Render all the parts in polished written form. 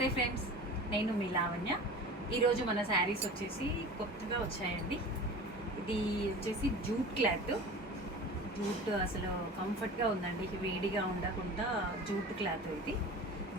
నమస్తే ఫ్రెండ్స్, నేను మీ లావణ్య. ఈరోజు మన శారీస్ వచ్చేసి కొత్తగా వచ్చాయండి. ఇది వచ్చేసి జూట్ క్లాత్. జూట్ అసలు కంఫర్ట్గా ఉందండి, వేడిగా ఉండకుండా జూట్ క్లాత్. ఇది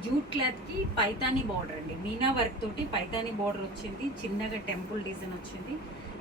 జూట్ క్లాత్కి పైతానీ బార్డర్ అండి, మీనా వర్క్ తోటి పైతానీ బార్డర్ వచ్చింది. చిన్నగా టెంపుల్ డిజైన్ వచ్చింది.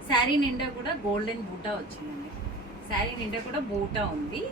శారీ నిండా కూడా గోల్డెన్ బూటా వచ్చిందండి. శారీ నిండా కూడా బూటా ఉంది.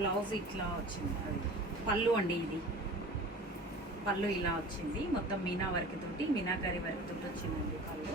బ్లౌజ్ ఇట్లా వచ్చింది. అది పళ్ళు అండి. ఇది పళ్ళు ఇలా వచ్చింది. మొత్తం మీనా వర్క్ తోటి, మీనాకరీ వర్క్ తోటి వచ్చిందండి పళ్ళు.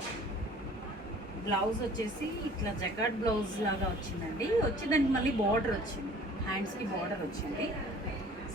బ్లౌజ్ వచ్చేసి ఇట్లా జకాట్ బ్లౌజ్ లాగా వచ్చిందండి. వచ్చి దానికి మళ్ళీ బార్డర్ వచ్చింది, హ్యాండ్స్కి బార్డర్ వచ్చింది.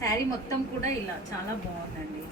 శారీ మొత్తం కూడా ఇలా చాలా బాగుందండి.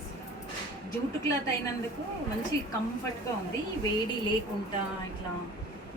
జూట్ క్లాత్ అయినందుకు మంచి కంఫర్ట్గా ఉంది. వేడి లేకుండా ఇట్లా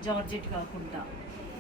జార్జెట్ కాకుండా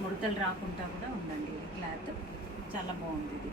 ముడతలు రాకుండా కూడా ఉందండి. ఇది క్లాత్ చాలా బాగుంది.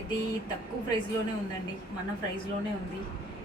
ఇది తక్కువ ప్రైస్లోనే ఉందండి, మన ప్రైస్లోనే ఉంది.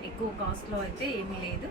ఎక్కువ కాస్ట్లో అయితే ఏమీ లేదు.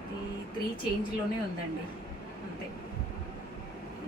ఇది 3 చేంజ్లోనే ఉందండి, అంతే.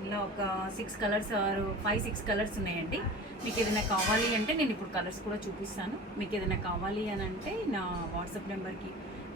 ఇలా ఒక 6 కలర్స్ ఆర్ 5-6 కలర్స్ ఉన్నాయండి. మీకు ఏదైనా కావాలి అంటే నేను ఇప్పుడు కలర్స్ కూడా చూపిస్తాను. మీకు ఏదైనా కావాలి అని అంటే నా వాట్సాప్ నెంబర్కి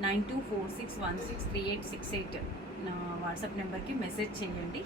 9246163868 నా వాట్సాప్ నెంబర్కి మెసేజ్ చేయండి.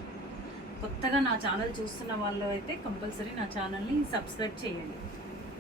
కొత్తగా నా ఛానల్ చూస్తున్న వాళ్ళు అయితే కంపల్సరీ నా ఛానల్ని సబ్స్క్రైబ్ చేయండి.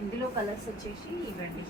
ఇందులో కలర్స్ వచ్చేసి ఇవ్వండి.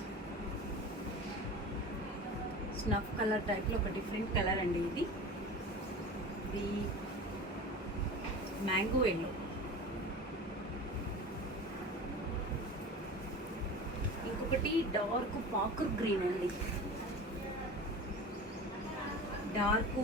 స్నఫ్ కలర్ టైప్లో ఒక డిఫరెంట్ కలర్ అండి. ఇది మ్యాంగో ఎల్లో. ఇంకొకటి డార్క్ పాకర్ గ్రీన్ అండి. డార్క్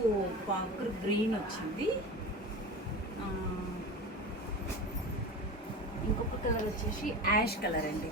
పాకర్ గ్రీన్ వచ్చింది. ఇంకొక కలర్ వచ్చేసి యాష్ కలర్ అండి.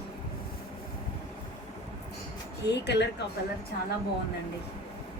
ఏ కలర్కి ఆ కలర్ చాలా బాగుందండి.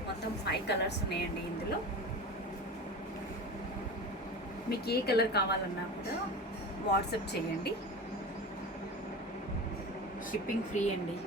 మొత్తం 5 కలర్స్ ఉన్నాయండి ఇందులో. మీకు ఏ కలర్ కావాలన్నా కూడా వాట్సాప్ చేయండి. షిప్పింగ్ ఫ్రీ అండి.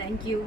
Thank you.